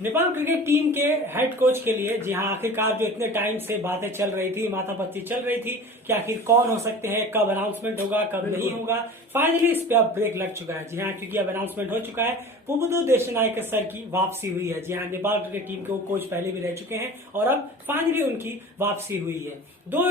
Nepal cricket team के head coach के लिए जी हाँ, आखिरकार जो इतने टाइम से बातें चल रही थी, माथापच्ची चल रही थी कि आखिर कौन हो सकते हैं, कब अनाउंसमेंट होगा, कब नहीं होगा, फाइनली इस पे अब ब्रेक लग चुका है। जी हाँ, क्योंकि अब अनाउंसमेंट हो चुका है, पुबुदु देशनायक सर की वापसी हुई है। जी हाँ, नेपाल क्रिकेट टीम के वो कोच पहले भी रह चुके हैं और अब फाइनली उनकी वापसी हुई है। दो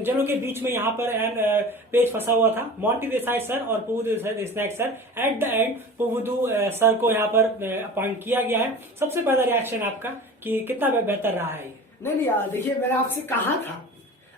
जनों के बीच में यहाँ पर पेज फंसा हुआ था, मोंटी देसाई सर और Pubudu Dassanayake sir. At the end Pubudu sir को यहाँ पर अपॉइंट किया गया है। सबसे पहला रिएक्शन आपका कि कितना बेहतर रहा है? नहीं, देखिए मैंने आपसे कहा था,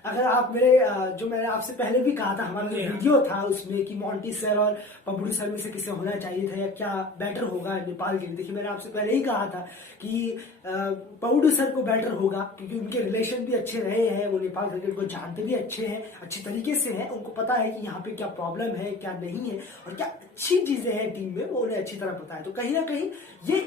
अगर आप मेरे जो मैंने आपसे पहले भी कहा था, हमारा जो वीडियो था उसमें कि मोंटी सर और पबुडू सर में से किसे होना चाहिए था या क्या बेटर होगा नेपाल के लिए। देखिए मैंने आपसे पहले ही कहा था कि पबुडू सर को बेटर होगा, क्योंकि उनके रिलेशन भी अच्छे रहे हैं, वो नेपाल क्रिकेट को जानते भी अच्छे हैं, अच्छे तरीके से हैं, उनको पता है कि यहाँ पे क्या प्रॉब्लम है, क्या नहीं है और क्या अच्छी चीजें हैं टीम में, वो उन्हें अच्छी तरह पता है। तो कहीं ना कहीं ये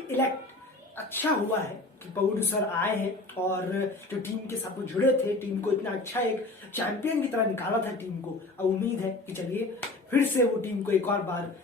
इलेक्ट अच्छा हुआ है कि पबुडू सर आए हैं और जो टीम के साथ वो जुड़े थे, टीम को इतना अच्छा एक चैंपियन की तरह निकाला था टीम को। अब उम्मीद है कि चलिए फिर से वो टीम को एक और बार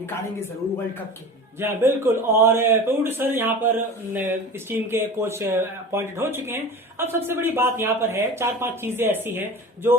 निकालेंगे जरूर वर्ल्ड कप के लिए। जी हाँ, बिल्कुल। और पबुडू सर यहाँ पर इस टीम के कोच अपॉइंटेड हो चुके हैं। अब सबसे बड़ी बात यहाँ पर है, 4-5 चीजें ऐसी हैं जो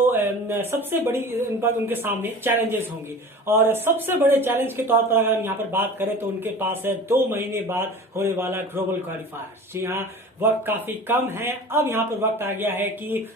सबसे बड़ी इन पर उनके सामने चैलेंजेस होंगी। और सबसे बड़े चैलेंज के तौर पर अगर हम यहाँ पर बात करें तो उनके पास है 2 महीने बाद होने वाला ग्लोबल क्वालिफायर। जी हाँ, वक्त काफी कम है। अब यहाँ पर वक्त आ गया है कि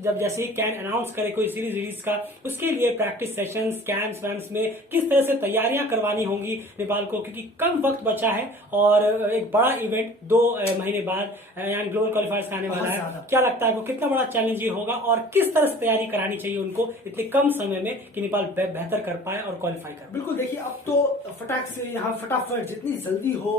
जब जैसे ही कैन अनाउंस करे कोई सीरीज रिलीज का, उसके लिए प्रैक्टिस सेशंस, कैंप्स वैम्प्स में किस तरह से तैयारियां करवानी होंगी नेपाल को, क्योंकि कम वक्त बचा है और एक बड़ा इवेंट 2 महीने बाद यानी ग्लोबल क्वालिफायर्स आने वाला है। क्या लगता है वो कितना बड़ा चैलेंज ये होगा और किस तरह से तैयारी करानी चाहिए उनको इतने कम समय में कि नेपाल बेहतर कर पाए और क्वालिफाई कर? बिल्कुल, देखिए अब तो फटाक से यहाँ फटाफट जितनी जल्दी हो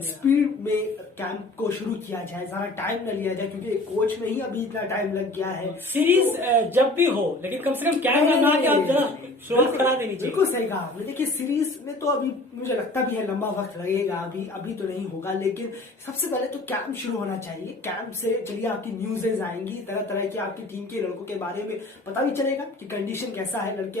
स्पीड में कैंप को शुरू किया जाए, ज्यादा टाइम न लिया जाए, क्योंकि कोच में ही अभी इतना टाइम लग गया है। सीरीज जब भी हो, लेकिन कम से कम कैंप में ना कि आप जरा शुरुआत करा देनी चाहिए। बिल्कुल सही कहा आपने। देखिए सीरीज में तो अभी मुझे लगता भी है लंबा वक्त लगेगा, अभी तो नहीं होगा, लेकिन सबसे पहले तो कैंप शुरू होना चाहिए। कैंप से चलिए आपकी न्यूज़ेज आएंगी, तरह तरह की आपकी टीम के लड़कों के बारे में पता भी चलेगा कि कंडीशन कैसा है, लड़के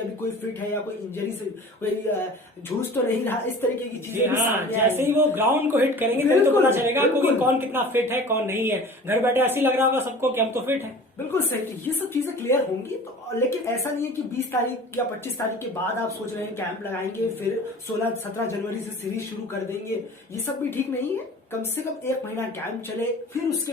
अभी कोई फिट है या कोई इंजरी से कोई झूठ तो नहीं रहा, इस तरीके की चीजें। हाँ, जैसे ही वो ग्राउंड को हिट करेंगे तभी तो पता चलेगा कि कौन कितना फिट है, कौन नहीं है। घर बैठे ऐसे लग रहा होगा सबको कि हम तो फिट है। बिल्कुल सही, ये सब चीजें क्लियर होंगी तो। लेकिन ऐसा नहीं है कि 20 तारीख या 25 तारीख के बाद आप सोच रहे हैं कैंप लगाएंगे, फिर 16-17 जनवरी से सीरीज शुरू कर देंगे, ये सब भी ठीक नहीं है। कम से कम 1 महीना कैंप चले, फिर उसके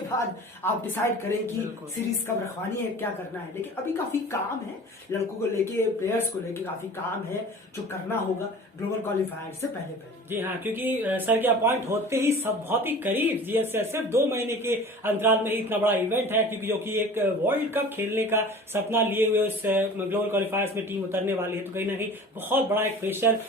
बाद आप डिसाइड करें कि सीरीज कब रखवानी है, क्या करना है। लेकिन अभी काफी काम है लड़कों को लेके, प्लेयर्स को लेके काफी काम है जो करना होगा ग्लोबल क्वालिफायर से पहले। जी हाँ, क्योंकि सर के अपॉइंट होते ही सब बहुत ही करीब, जी सिर्फ 2 महीने के अंतराल में ही इतना बड़ा इवेंट है, क्योंकि जो कि एक वर्ल्ड कप खेलने का सपना लिए हुए उस ग्लोबल क्वालिफायर्स में टीम उतरने वाली है। तो कहीं ना कहीं बहुत बड़ा एक प्रेशर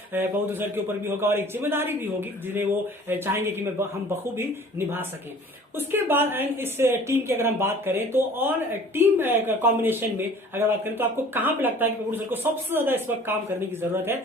पबुडू सर के ऊपर भी होगा और एक जिम्मेदारी भी होगी जिन्हें वो चाहेंगे कि हम बखूबी निभा सकें। उसके बाद एंड इस टीम की अगर हम बात करें तो और टीम कॉम्बिनेशन में अगर बात करें तो आपको कहां पे लगता है कि पबुडू सर को सबसे ज्यादा इस वक्त काम करने की जरूरत है?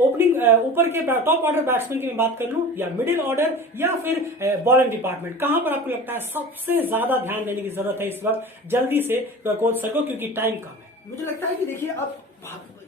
ओपनिंग ऊपर के टॉप ऑर्डर बैट्समैन की मैं बात कर लूं, या मिडिल ऑर्डर, या फिर बॉलिंग डिपार्टमेंट, कहां पर आपको लगता है सबसे ज्यादा ध्यान देने की जरूरत है इस वक्त जल्दी से कोच सर को, क्योंकि टाइम कम है? मुझे लगता है कि देखिए अब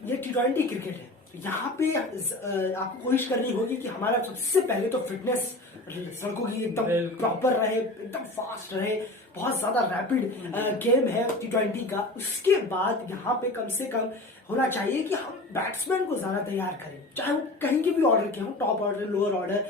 ये T20 क्रिकेट है, यहाँ पे आपको कोशिश करनी होगी कि हमारा सबसे पहले तो फिटनेस सड़कों की एकदम प्रॉपर रहे, एकदम फास्ट रहे, बहुत ज्यादा रैपिड गेम है T20 का। उसके बाद यहाँ पे कम से कम होना चाहिए कि हम बैट्समैन को ज्यादा तैयार करें, चाहे वो कहीं के भी ऑर्डर के हों, top order, lower order,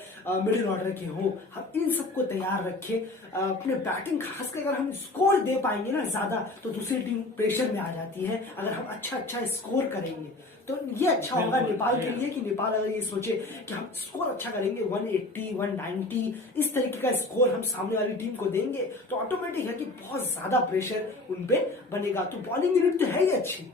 middle order के हों, हम इन सबको तैयार रखें। अपने बैटिंग खासकर अगर हम स्कोर दे पाएंगे ना ज्यादा, तो दूसरी टीम प्रेशर में आ जाती है। अगर हम अच्छा स्कोर करेंगे तो ये अच्छा होगा नेपाल के लिए, कि नेपाल अगर ये सोचे कि हम स्कोर अच्छा करेंगे, 180, 190 इस तरीके का स्कोर हम सामने वाली टीम को देंगे, तो ऑटोमेटिक है कि बहुत ज्यादा प्रेशर उन पे बनेगा। तो बॉलिंग यूनिट तो है ही अच्छी,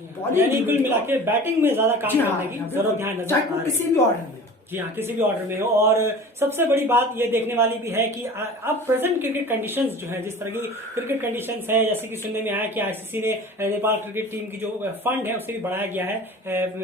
बॉलिंग कुल मिला के बैटिंग में ज्यादा काम करने की जरूरत ध्यान चाहे किसी भी ऑर्डर में। जी हाँ, किसी भी ऑर्डर में हो। और सबसे बड़ी बात ये देखने वाली भी है कि अब प्रेजेंट क्रिकेट कंडीशंस जो है, जिस तरह की क्रिकेट कंडीशंस है, जैसे कि सुनने में आया कि आईसीसी ने नेपाल क्रिकेट टीम की जो फंड है उसे भी बढ़ाया गया है,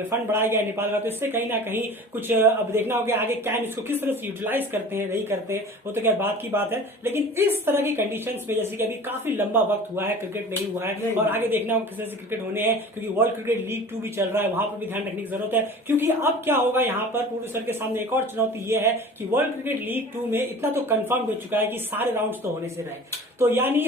फंड बढ़ाया गया है नेपाल का। तो इससे कहीं ना कहीं कुछ अब देखना होगा आगे कैन इसको किस तरह से यूटिलाइज करते हैं, नहीं करते हैं, वो तो क्या बात की बात है। लेकिन इस तरह की कंडीशंस में, जैसे कि अभी काफी लंबा वक्त हुआ है, क्रिकेट नहीं हुआ है, और आगे देखना होगा किस तरह से क्रिकेट होने हैं, क्योंकि वर्ल्ड क्रिकेट लीग 2 भी चल रहा है, वहां पर भी ध्यान रखने की जरूरत है। क्योंकि अब क्या होगा यहाँ पर पबुडू सर के के सामने एक और चुनौती ये है कि वर्ल्ड क्रिकेट लीग 2 में इतना तो कंफर्म हो चुका है कि सारे राउंड्स तो होने से रहे, तो यानी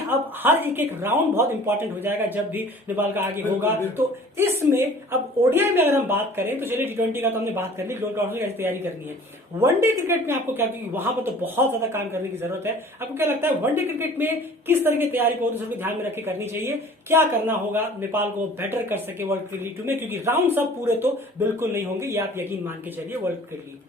अब हर एक राउंड बहुत इंपॉर्टेंट हो जाएगा जब भी नेपाल का आगे होगा। तो इसमें अब ओडीआई में अगर हम बात करें तो चलिए T20 का तो हमने बात करनी, ग्लोबल टॉर्नामेंट की कैसे तैयारी करनी है। वनडे क्रिकेट में आपको क्या, क्योंकि वहां पर तो बहुत ज्यादा काम करने की जरूरत है, आपको क्या लगता है वनडे क्रिकेट में किस तरह की तैयारी को दूसरे को ध्यान में रख के करनी चाहिए, क्या करना होगा नेपाल को बेटर कर सके वर्ल्ड क्रिकेट लीग 2 में, क्योंकि राउंड सब पूरे तो बिल्कुल नहीं होंगे, ये आप यकीन मान के चलिए वर्ल्ड क्रिकेट लीग।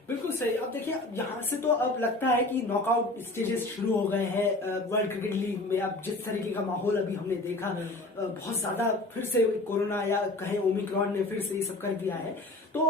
बिल्कुल सही। अब देखिए यहाँ से तो अब लगता है कि नॉकआउट स्टेजेस शुरू हो गए हैं वर्ल्ड क्रिकेट लीग में। अब जिस तरीके का माहौल अभी हमने देखा, बहुत ज्यादा फिर से कोरोना या कहें ओमिक्रॉन ने फिर से ये सब कर दिया है, तो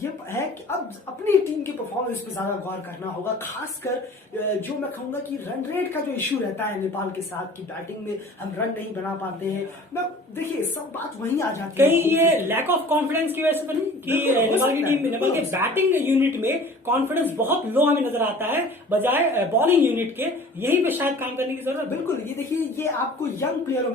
ये है कि अब अपनी टीम के परफॉर्मेंस पे ज्यादा गौर करना होगा। खासकर जो मैं कहूंगा कि रन रेट का जो इश्यू रहता है नेपाल के साथ, कि बैटिंग में हम रन नहीं बना पाते हैं, मैं देखिए सब बात वहीं आ जाती है। कहीं ये लैक ऑफ कॉन्फिडेंस की वजह से बनी कि नेपाल की टीम में, नेपाल के बैटिंग यूनिट में कॉन्फिडेंस बहुत लो हमें नजर आता है बजाय बॉलिंग यूनिट के, यही पे शायद काम करने की जरूरत। बिल्कुल, ये देखिए ये आपको यंग प्लेयरों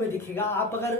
में दिखेगा। आप अगर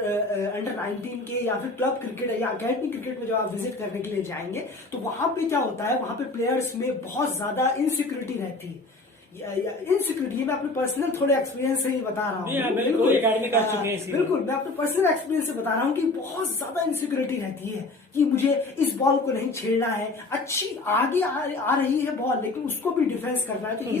अंडर 19 के या फिर क्लब क्रिकेट या अकेडमी क्रिकेट में जब आप विजिट करने के लिए जाएंगे तो वहां पे क्या होता है, वहां पे प्लेयर्स में बहुत ज्यादा इनसिक्योरिटी रहती है। इनसिक्योरिटी मैं अपने पर्सनल थोड़े एक्सपीरियंस से ही बता रहा हूँ। बिल्कुल मैं अपने पर्सनल एक्सपीरियंस से बता रहा हूँ कि बहुत ज्यादा इनसिक्योरिटी रहती है कि मुझे इस बॉल को नहीं छेड़ना है, अच्छी आगे आ रही है बॉल लेकिन उसको भी डिफेंस करना है। तो ये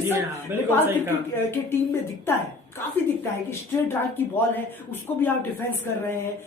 सब नेपाल की टीम में दिखता है, काफी दिखता है कि स्ट्रेट ड्राइव की बॉल है उसको भी आप डिफेंस कर रहे हैं,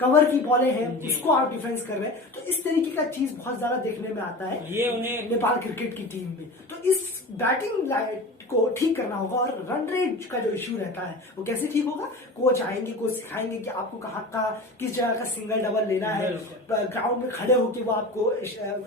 कवर की बॉलें हैं उसको आप डिफेंस कर रहे हैं। तो इस तरीके का चीज बहुत ज्यादा देखने में आता है ये उन्हें नेपाल क्रिकेट की टीम में। तो इस बैटिंग को ठीक करना होगा, और रन रेट का जो इश्यू रहता है वो कैसे ठीक होगा, कोच आएंगे, कोच सिखाएंगे कि आपको कहाँ का किस जगह का सिंगल डबल लेना है, ग्राउंड में खड़े होके वो आपको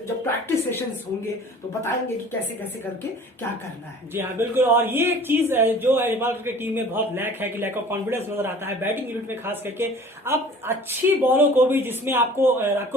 जब प्रैक्टिस सेशंस होंगे तो बताएंगे कि कैसे कैसे करके क्या करना है। जी हाँ बिल्कुल। और ये एक चीज जो है नेपाल क्रिकेट टीम में बहुत लैक है कि लैक ऑफ कॉन्फिडेंस नजर आता है बैटिंग यूनिट में, खास करके आप अच्छी बॉलों को भी जिसमें आपको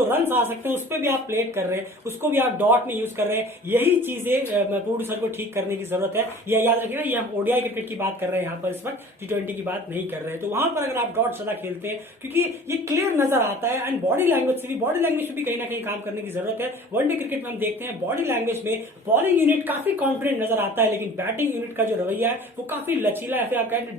रन आ सकते हैं उस पर भी आप प्लेट कर रहे हैं, उसको भी आप डॉट में यूज कर रहे हैं। यही चीजें प्रोड्यूसर को ठीक करने की जरूरत है। ये याद रखिए ना, ये हम ओडीआई क्रिकेट की बात कर रहे हैं यहाँ पर, इस वक्त T20 की बात नहीं कर रहे हैं। तो वहां पर अगर आप डॉट ज्यादा खेलते हैं, क्योंकि ये क्लियर नजर आता है, एंड बॉडी लैंग्वेज से भी, बॉडी लैंग्वेज भी कहीं ना कहीं काम करने की जरूरत है। वनडे क्रिकेट में हम देखते हैं बॉडी लैंग्वेज में बॉलिंग यूनिट काफी कॉन्फिडेंट नजर आता है, लेकिन बैटिंग यूनिट का जो रवैया है वो काफी लचीला या फिर आप कहते हैं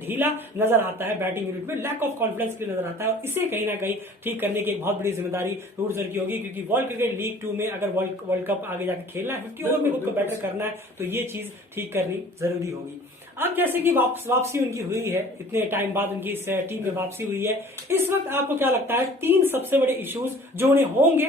ढीला नजर आता है। बैटिंग यूनिट में लैक ऑफ कॉन्फिडेंस की नजर आता है, और इसे कहीं ना कहीं ठीक करने की एक बहुत बड़ी जिम्मेदारी प्रोड्यूसर की होगी, क्योंकि वर्ल्ड क्रिकेट लीग 2 में अगर वर्ल्ड कप आगे जाकर खेलना है, 50 ओवर में खुद को बेटर करना है, तो ये चीज ठीक करनी जरूरी होगी। अब जैसे कि वापसी उनकी हुई है, इतने टाइम बाद उनकी इस टीम में वापसी हुई है, इस वक्त आपको क्या लगता है 3 सबसे बड़े इश्यूज जो उन्हें होंगे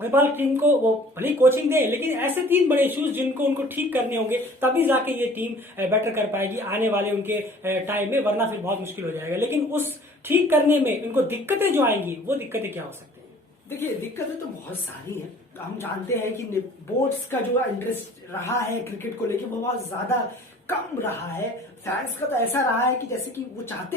नेपाल टीम को, वो भले कोचिंग दे लेकिन ऐसे 3 बड़े इश्यूज जिनको उनको ठीक करने होंगे, तभी जाके ये टीम बेटर कर पाएगी आने वाले उनके टाइम में, वरना फिर बहुत मुश्किल हो जाएगा। लेकिन उस ठीक करने में उनको दिक्कतें जो आएंगी, वो दिक्कतें क्या हो सकती है? देखिए दिक्कतें तो बहुत सारी हैं। हम जानते हैं कि बोर्ड्स का जो इंटरेस्ट रहा है क्रिकेट को लेकर वो बहुत ज्यादा कम रहा है। फैंस का तो ऐसा रहा है कि जैसे कि वो चाहते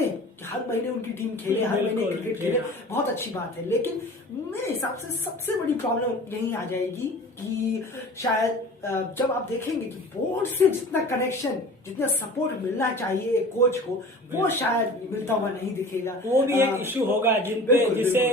हैं कि हर महीने उनकी टीम खेले, हर महीने क्रिकेट खेले, बहुत अच्छी बात है। लेकिन मेरे हिसाब से सबसे बड़ी प्रॉब्लम यही आ जाएगी कि शायद जब आप देखेंगे कि बोर्ड से जितना कनेक्शन, जितना सपोर्ट मिलना चाहिए एक कोच को, वो शायद मिलता हुआ नहीं दिखेगा। वो भी एक इश्यू होगा जिससे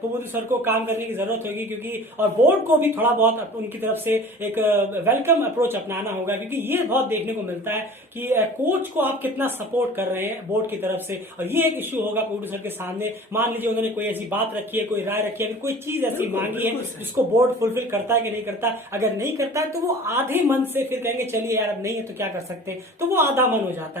प्रोड्यूसर को काम करने की जरूरत होगी, क्योंकि और बोर्ड को भी थोड़ा बहुत उनकी तरफ से एक वेलकम अप्रोच अपनाना होगा, क्योंकि ये बहुत देखने को मिलता है कि कोच को आप कितना सपोर्ट कर रहे हैं बोर्ड की तरफ से, और ये एक इश्यू होगा प्रोड्यूसर के सामने। मान लीजिए उन्होंने कोई ऐसी बात रखी है, कोई राय रखी है, कोई चीज ऐसी मांगी है जिसको बोर्ड फुलफिल करता है कि नहीं करता, अगर नहीं करता है तो वो आधे मन से फिर कहेंगे चलिए यार अब नहीं है तो क्या कर सकते हैं, तो वो आधा मन हो जाता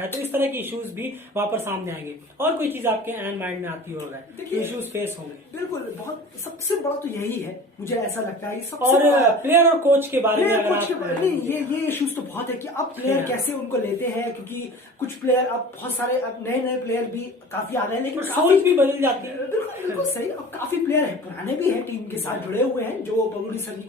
है। तो इस तरह के इश्यूज भी वहां पर सामने आएंगे। और कोई चीज आपके एंड माइंड में आती होगा, इश्यूज फेस होंगे? बिल्कुल, बहुत सबसे बड़ा तो यही है, मुझे ऐसा लगता है। और प्लेयर और कोच के बारे में नहीं, ये इश्यूज तो बहुत है कि अब प्लेयर कैसे उनको लेते हैं, क्योंकि कुछ प्लेयर अब बहुत सारे अब नए प्लेयर भी काफी आ रहे हैं, लेकिन सोच भी बदल जाती है। बिल्कुल सही। अब काफी प्लेयर है, पुराने भी हैं, टीम के साथ जुड़े हुए हैं, जो प्रोड्यूसर की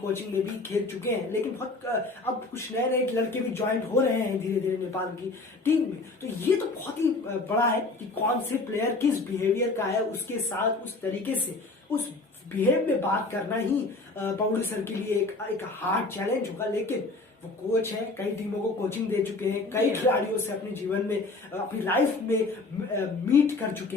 कोचिंग में भी खेल चुके हैं, लेकिन बहुत अब कुछ नए लड़के भी ज्वाइन हो रहे हैं धीरे धीरे नेपाल की टीम में। तो ये तो बहुत ही बड़ा है कि कौन से प्लेयर किस बिहेवियर का है, उसके साथ उस तरीके से उस बिहेव में बात करना ही प्रोड्यूसर के लिए एक हार्ड चैलेंज होगा। लेकिन वो कोच है, कई टीमों को कोचिंग दे चुके हैं, कई खिलाड़ियों से अपने जीवन में, अपनी लाइफ में मीट कर चुके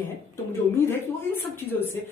हैं। तो मुझे उम्मीद है कि वो इन सब चीजों से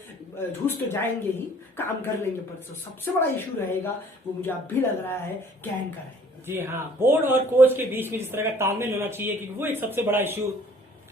झूठ तो जाएंगे ही, काम कर लेंगे, पर सबसे बड़ा इशू रहेगा वो मुझे अब भी लग रहा है कैन का रहेगा। जी हाँ, बोर्ड और कोच के बीच में जिस तरह का तालमेल होना चाहिए, क्योंकि वो एक सबसे बड़ा इशू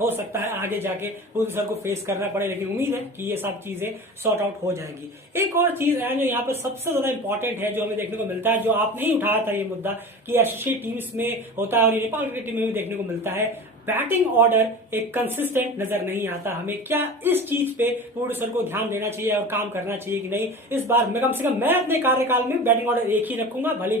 हो सकता है आगे जाके प्रोड्यूसर को फेस करना पड़े, लेकिन उम्मीद है कि ये सब चीजें सॉर्ट आउट हो जाएंगी। एक और चीज है जो यहाँ पर सबसे ज्यादा इंपॉर्टेंट है, जो हमें देखने को मिलता है, जो आपने ही उठाया था ये मुद्दा, कि एसोसिएट टीम्स में होता है और नेपाल क्रिकेट टीम में भी देखने को मिलता है, बैटिंग ऑर्डर एक कंसिस्टेंट नजर नहीं आता हमें। क्या इस चीज पे प्रोड्यूसर को ध्यान देना चाहिए और काम करना चाहिए कि नहीं, इस बार मैं कम से कम मैं अपने कार्यकाल में बैटिंग ऑर्डर एक ही रखूंगा, भले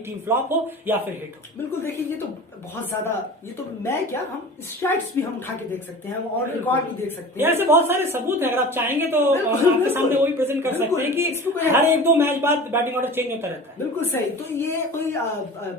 टीम फ्लॉप हो या फिर हिट हो। बिल्कुल, देखिए ये तो बहुत ज्यादा, ये तो मैं क्या, हम स्टैट्स भी हम उठा के देख सकते हैं, हम और रिकॉर्ड भी देख सकते हैं, ऐसे बहुत सारे सबूत हैं, अगर आप चाहेंगे तो आपके सामने वही प्रेजेंट कर सकते हैं कि हर 1-2 मैच बाद बैटिंग ऑर्डर चेंज होता रहता है। बिल्कुल सही। तो ये कोई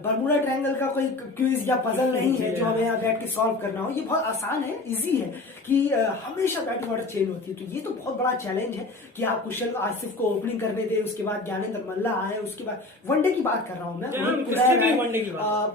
बर्मुडा ट्रायंगल का कोई क्विज या पजल नहीं है जो हमें यहाँ बैठ के सॉल्व करना हो, ये बहुत आसान है, इजी है कि हमेशा बैटिंग ऑर्डर चेंज होती है। तो ये तो बहुत बड़ा चैलेंज है कि आप कुशल आसिफ को ओपनिंग करने दे, उसके बाद ज्ञानेंद्र मल्ला आए, उसके बाद वनडे की बात कर रहा हूँ मैं,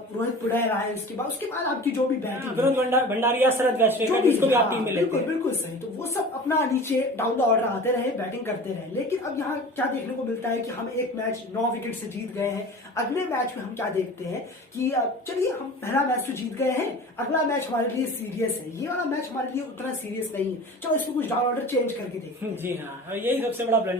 रोहित पुडायर आए, उसके बाद आपकी जो भी बैटिंग, भंडारिया, शरद वैश्रेकर, जिसको भी आप टीम में लेते हैं, बिल्कुल सही। तो वो सब अपना नीचे डाउन द ऑर्डर आते रहे, बैटिंग करते रहे। लेकिन अब यहाँ क्या देखने को मिलता है कि हम एक मैच 9 विकेट से जीत गए हैं, अगले मैच में हम क्या देखते हैं कि चलिए हम पहला मैच तो जीत गए हैं, अगला मैच हमारे लिए सीरियस है, ये वाला मैच हमारे लिए उतना सीरियस नहीं है, चलो इसमें कुछ डाउन ऑर्डर चेंज करके देखते हैं। जी हाँ, यही सबसे बड़ा ब्लंडर।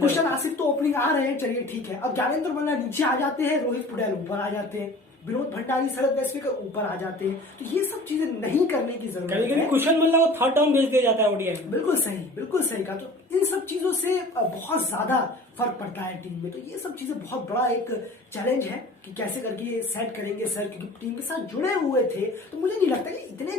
कुशल आसिफ तो ओपनिंग आ रहे हैं, चलिए ठीक है, अब ज्ञानेंद्र मल्ला नीचे आ जाते हैं, रोहित पुडायल ऊपर आ जाते हैं, विनोद भंडारी, शरद वैश्रेकर ऊपर आ जाते हैं। तो ये सब चीजें नहीं करने की जरूरत है। कुशल मल्ला को थर्ड डाउन भेज दिया जाता है ओडीआई में। बिल्कुल सही कहा। तो इन सब चीजों से बहुत ज्यादा फर्क पड़ता है टीम में। तो ये सब चीजें बहुत बड़ा एक चैलेंज है कि कैसे करके ये सेट करेंगे सर, क्योंकि टीम के साथ जुड़े हुए थे। तो मुझे नहीं लगता कि इतने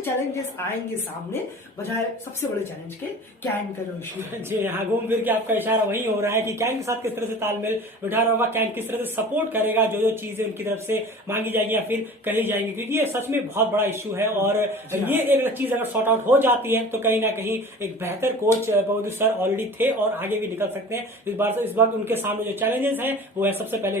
चैलेंजेस आएंगे सामने, बजाय सबसे बड़े चैलेंज के कैन का जो इशू है। जी हाँ, घूम फिर के आपका इशारा वही हो रहा है कि कैन के साथ किस तरह से तालमेल बिठा रहा होगा, कैन किस तरह से सपोर्ट करेगा जो जो चीजें उनकी तरफ से मांगी जाएगी या फिर कही जाएंगी, क्योंकि ये सच में बहुत बड़ा इशू है। और ये एक चीज अगर सॉर्ट आउट हो जाती है तो कहीं ना कहीं एक बेहतर कोच सर ऑलरेडी थे और आगे भी निकल सकते हैं। इस बार उनके सामने जो चैलेंजेस हैं वो है सबसे पहले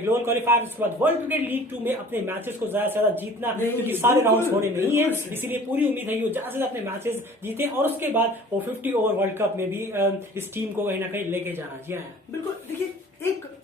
ग्लोबल क्वालिफायर, उसके बाद वर्ल्ड क्रिकेट लीग 2 में अपने मैचेस को ज्यादा से ज्यादा जीतना, क्योंकि सारे राउंड्स होने नहीं है, इसीलिए पूरी उम्मीद है कि वो ज्यादा से ज्यादा अपने मैचेस जीते और उसके बाद वो 50 ओवर वर्ल्ड कप में भी इस टीम को कहीं ना कहीं लेके जाना। जी हाँ, बिल्कुल। देखिए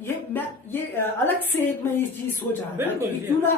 ये अलग से एक मैं ये चीज सोच रहा था कि क्यों ना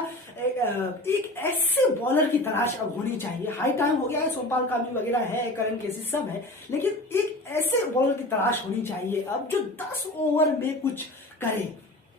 एक ऐसे बॉलर की तलाश अब होनी चाहिए। हाई टाइम हो गया है, सोमपाल कामी वगैरह है, करण केसी सब है, लेकिन एक ऐसे बॉलर की तलाश होनी चाहिए अब जो 10 ओवर में कुछ करे।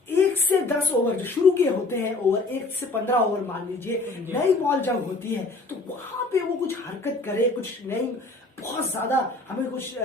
1 से 10 ओवर जो शुरू के होते हैं ओवर, 1 से 15 ओवर मान लीजिए, नई बॉल जब होती है तो वहां पे वो कुछ हरकत करे, कुछ नई, बहुत ज्यादा हमें कुछ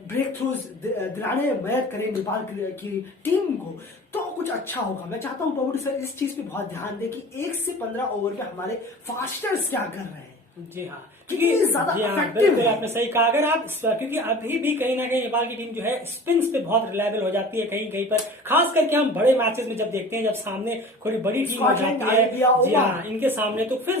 ब्रेक थ्रूज दिलाने में मदद करें नेपाल की टीम को, तो कुछ अच्छा होगा। मैं चाहता हूं बाबू सर इस चीज पे बहुत ध्यान दें कि 1 से 15 ओवर में हमारे फास्टर्स क्या कर रहे हैं। जी हाँ, क्योंकि ज्यादा बिल्कुल आपने सही कहा। अगर आप, क्योंकि अभी भी कहीं ना कहीं नेपाल की टीम जो है स्पिन्स पे बहुत रिलायबल हो जाती है कहीं कहीं पर, खास करके हम बड़े मैचेस में जब देखते हैं, जब सामने कोई बड़ी टीम आ जाती है, जी हाँ, इनके सामने, तो फिर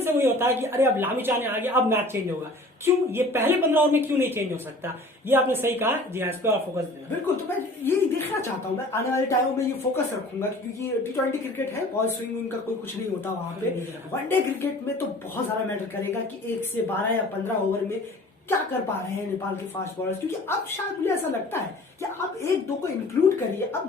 से वही होता है कि अरे अब लामिछाने आ गया, अब मैच चेंज होगा। क्यों ये पहले 15 ओवर में क्यों नहीं चेंज हो सकता? ये आपने सही कहा। जी हाँ, इस पर फोकस देना। बिल्कुल, तो मैं यही देखना चाहता हूँ, मैं आने वाले टाइम में ये फोकस रखूंगा, क्योंकि T20 क्रिकेट है, बॉल स्विंग का कोई कुछ नहीं होता वहां पे। वनडे क्रिकेट में तो बहुत ज्यादा मैटर करेगा कि 1 से 12 या 15 ओवर में क्या कर पा रहे हैं नेपाल के फास्ट बॉलर्स। क्योंकि अब शायद मुझे ऐसा लगता है कि आप 1-2 को इंक्लूड करिए, अब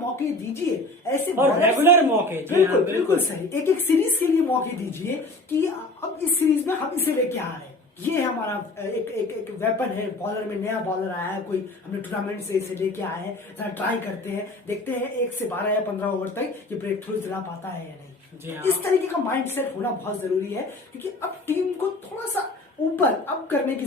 मौके दीजिए ऐसे और रेगुलर मौके। बिल्कुल सही, एक सीरीज के लिए मौके दीजिए कि अब इस सीरीज में हम इसे लेके आ रहे हैं, ये हमारा एक वेपन है। बॉलर में नया बॉलर आया है कोई, हमने टूर्नामेंट से इसे लेके आए हैं, जरा ट्राई करते हैं, देखते हैं 1 से 12 या 15 ओवर तक ये ब्रेक थ्रू दिला पाता है या नहीं। इस तरीके का माइंडसेट होना बहुत जरूरी है, क्योंकि अब टीम को थोड़ा सा ऊपर अप करने की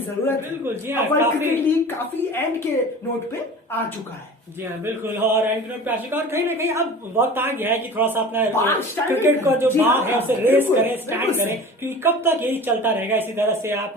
जरूरत है। बिल्कुल, जी हाँ, वर्ल्ड क्रिकेट लीग काफी एंड के नोट पे आ चुका है। जी हाँ, बिल्कुल। और एंड पे आ चुका, और कहीं ना कहीं अब वक्त आ गया है कि थोड़ा सा अपना क्रिकेट का जो बार है उसे रेस करें, स्टैंड करें, क्योंकि कब तक यही चलता रहेगा। इसी तरह से आप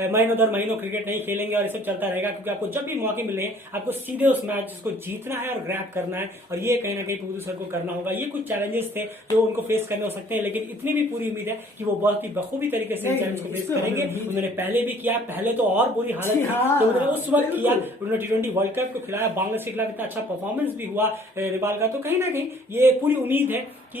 महीनों दर महीनों क्रिकेट नहीं खेलेंगे और इसे चलता रहेगा, क्योंकि आपको जब भी मौके मिले आपको सीधे उस मैच को जीतना है और ग्रैब करना है, और ये कहीं ना कहीं प्रोड्यूसर को करना होगा। ये कुछ चैलेंजेस थे जो उनको फेस करने हो सकते हैं, लेकिन इतनी भी पूरी उम्मीद है कि वो बहुत ही बखूबी तरीके से चैलेंज को फेस करेंगे। उन्होंने पहले भी किया, पहले तो और बुरी हालत थी तो उन्होंने उस वक्त किया, उन्होंने T20 वर्ल्ड कप को खिलाया, बांग्लादेश के खिलाफ इतना अच्छा परफॉर्मेंस भी हुआ नेपाल का, तो कहीं ना कहीं ये पूरी उम्मीद है कि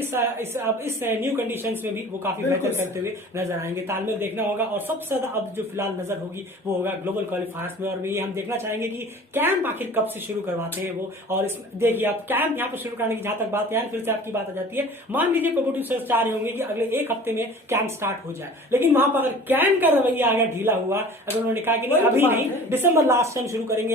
इस न्यू कंडीशंस में भी वो काफी बेहतर करते हुए नजर आएंगे। तालमेल देखना होगा, और सबसे ज्यादा अब जो फिलहाल नजर होगी वो होगा ग्लोबल क्वालिफायर्स में, और ये हम देखना चाहेंगे कि कैंप आखिर कब से शुरू करवाते हैं वो। और इसमें देखिए आप कैंप यहाँ पर शुरू करने की जहां तक बात है, फिर से आपकी बात आ जाती है, मान लीजिए प्रोड्यूसर्स चाह रहे होंगे कि अगले एक हफ्ते में कैंप स्टार्ट हो जाए, लेकिन वहां पर अगर कैंप का रवैया अगर ढीला हुआ, अगर उन्होंने कहा कि नहीं अभी नहीं, दिसंबर लास्ट टाइम शुरू करेंगे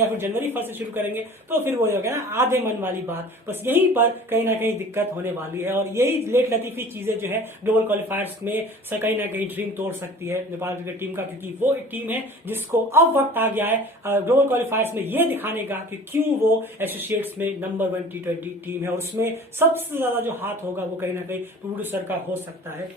या फिर जनवरी 1 से शुरू करेंगे, तो फिर वो हो गया ना आधे मन वाली बात। बस यहीं पर कहीं ना कहीं दिक्कत होने वाली है, और यही लेट लतीफी चीजें जो है ग्लोबल क्वालिफायर्स में कहीं ना कहीं ड्रीम तोड़ सकती है नेपाल क्रिकेट टीम का, क्योंकि वो एक टीम है जिसको अब वक्त आ गया है ग्लोबल क्वालिफायर्स में ये दिखाने का कि क्यों वो एसोसिएट्स में नंबर 1 T20 टीम है, और उसमें सबसे ज्यादा जो हाथ होगा वो कहीं ना कहीं प्रोड्यूसर का हो सकता है,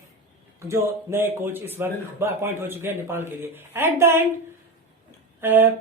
जो नए कोच इस वक्त अपॉइंट हो चुके हैं नेपाल के लिए। एट द एंड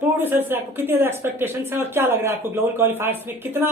प्रोड्यूसर से आपको कितने एक्सपेक्टेशंस हैं, और क्या लग रहा है आपको ग्लोबल क्वालिफायर्स में कितना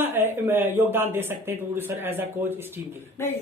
योगदान दे सकते हैं प्रोड्यूसर एज अ कोच इस टीम के लिए? नहीं,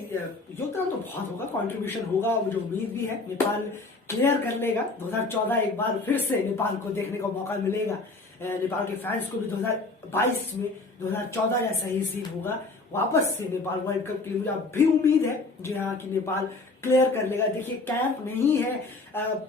योगदान तो बहुत होगा, कंट्रीब्यूशन होगा, मुझे उम्मीद भी है नेपाल क्लियर कर लेगा। 2014 एक बार फिर से नेपाल को देखने का मौका मिलेगा, नेपाल के फैंस को भी 2022 में 2014 जैसा ही सीन होगा वापस से नेपाल वर्ल्ड कप के लिए। मुझे अब भी उम्मीद है जो यहाँ की नेपाल क्लियर कर लेगा। देखिए कैंप नहीं है,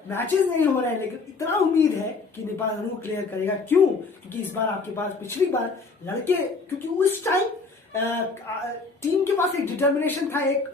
मैचेस नहीं हो रहे हैं, लेकिन इतना उम्मीद है कि नेपाल जरूर क्लियर करेगा। क्यों? क्योंकि इस बार आपके पास, पिछली बार लड़के, क्योंकि उस टाइम टीम के पास एक डिटर्मिनेशन था, एक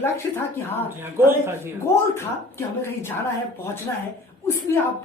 लक्ष्य था कि हाँ गोल था कि हमें कहीं जाना है, पहुंचना है, इसलिए आप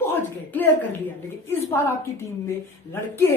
पहुंच गए, क्लियर कर लिया। लेकिन इस बार आपकी टीम में लड़के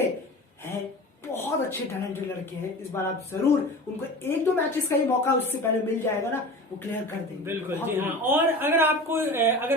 हैं, बहुत अच्छे टैलेंटेड लड़के हैं, इस बार आप जरूर उनको 1-2 मैचेस का ही मौका उससे पहले मिल जाएगा ना, वो क्लियर कर देंगे। बिल्कुल जी हाँ। और अगर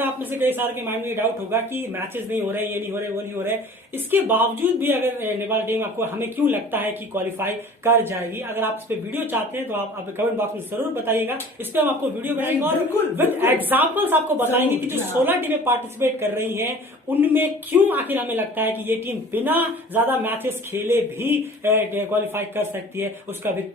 आप में से कई सारे के माइंड में डाउट होगा कि मैचेस नहीं हो रहे, ये नहीं हो रहे, वो नहीं हो रहे, इसके बावजूद भी अगर नेपाल टीम हमें क्यों लगता है कि क्वालिफाई कर जाएगी, अगर आप इस पे वीडियो चाहते हैं तो आप कमेंट बॉक्स में जरूर बताइएगा। इस पे हम आपको वीडियो बनाएंगे और विद एग्जाम्पल्स आपको बताएंगे कि जो 16 टीमें पार्टिसिपेट कर रही हैं उनमें क्यों आखिर हमें लगता है कि ये टीम बिना ज्यादा मैचेस खेले भी क्वालिफाई कर सकती है। उसका विद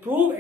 प्रूफ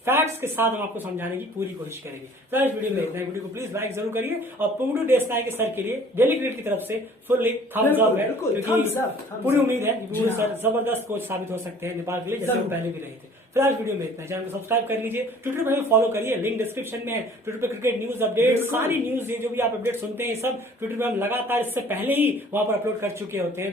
फैक्ट्स के साथ हम आपको समझाने की पूरी कोशिश करेंगे। तो इस वीडियो में इतना ही। वीडियो को प्लीज लाइक जरूर करिए, और पुंडू देसाई के सर के लिए डेली क्रिकेट की तरफ से फुल्ली थम्स अप है, क्योंकि पूरी उम्मीद है कि सर जबरदस्त कोच साबित हो सकते हैं नेपाल के लिए, जैसे वो पहले भी रहे थे। फिलहाल वीडियो में इतना। चैनल को सब्सक्राइब कर लीजिए, ट्विटर पर हमें फॉलो करिए, लिंक डिस्क्रिप्शन में है। ट्विटर पे क्रिकेट न्यूज अपडेट, सारी न्यूज जो भी आप अपडेट सुनते हैं सब ट्विटर पे हम लगातार इससे पहले ही वहां पर अपलोड कर चुके होते हैं,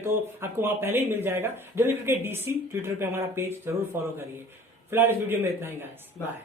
तो आपको वहां पहले ही मिल जाएगा। डेली क्रिकेट DC ट्विटर पे हमारा पेज जरूर फॉलो करिए। फिलहाल इस वीडियो में इतना ही गाइस, बाय।